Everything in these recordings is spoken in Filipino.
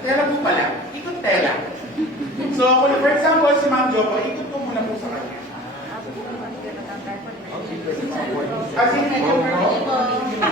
tela po pala, ikot tela. So, kung for example, si Ma'am Joko, ikot ko muna po sa kanya. Kasi medyo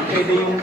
Pwede yung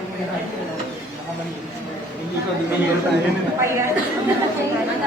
hindi ko din tayo.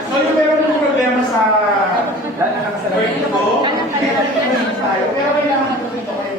so, yung meron ng problema sa work ko, tayo, pero kailangan po dito kayo.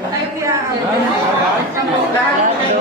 Lahat kayo.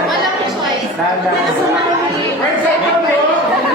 Walang choice. For example po,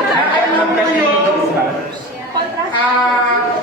nakainom ko yung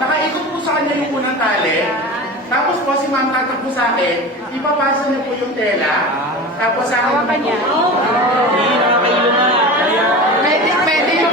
nakaikot po sa kanya yung unang tali. Tapos po si Ma'am tatakbo sa akin, ipapasa niya po yung tela. Tapos sa akin po. Hindi nakakailo na. Pwede yung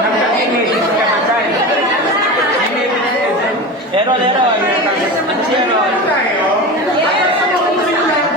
Ero. Ano siya, Ero? Ano tayo? Ayaw sa mga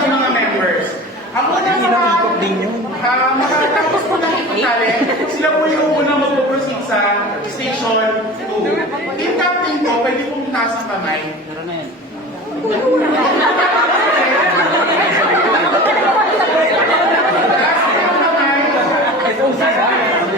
mga members. Ang unang Ikot din yun. makatapos po ng ikotali, sila po yung unang mag-proceed sa station 2. Yung captain po, pwede pong taas ang kamay. Ero na yan.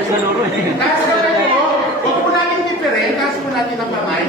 Sa luro eh. Taas kamay po, huwag po natin different, taas po natin ang kamay.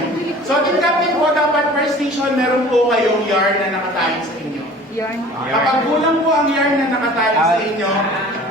So, yung captain po, dapat per station, meron po kayong yarn na nakatali sa inyo. Kapag kulang po ang yarn na nakatali sa inyo,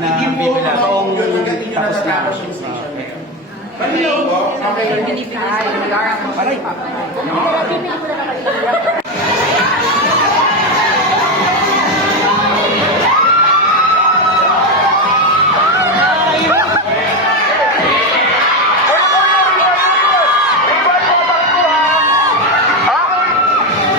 hindi po yun hanggang inyo natatapos yung station na yun. Malinaw po? Okay.